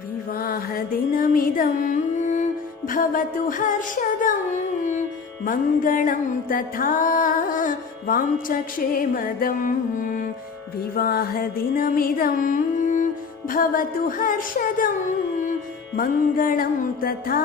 विवाहदिनमिदं भवतु हर्षदं मङ्गलं तथा वाञ्छक्षेमदं विवाहदिनमिदं भवतु हर्षदं मङ्गलं तथा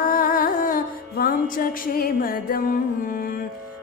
वाञ्छक्षेमदं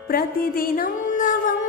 प्रतिदिनं नवं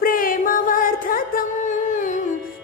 प्रेमवर्धतं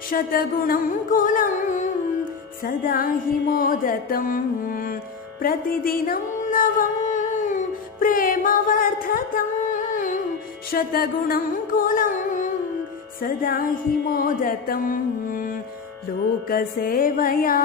शतगुणं कुलं सदा हि मोदतं प्रतिदिनं नवं प्रेमवर्धतं शतगुणं कुलं सदा हि मोदतं लोकसेवया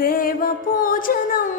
देवपूजनं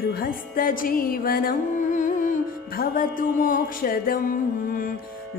गृहस्थजीवनं भवतु मोक्षदं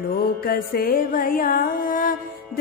लोकसेवया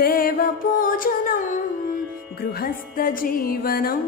देवपूजनं गृहस्थजीवनं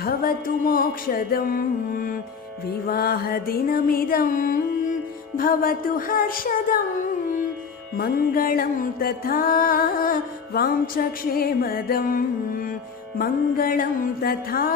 भवतु मोक्षदं विवाहदिनमिदं भवतु हर्षदं मङ्गलं तथा वाञ्छक्षेमदं मङ्गलं तथा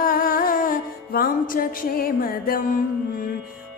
वाञ्छक्षेमदं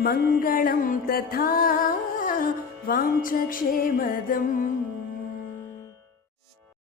मङ्गलं तथा वाञ्छक्षेमदम्।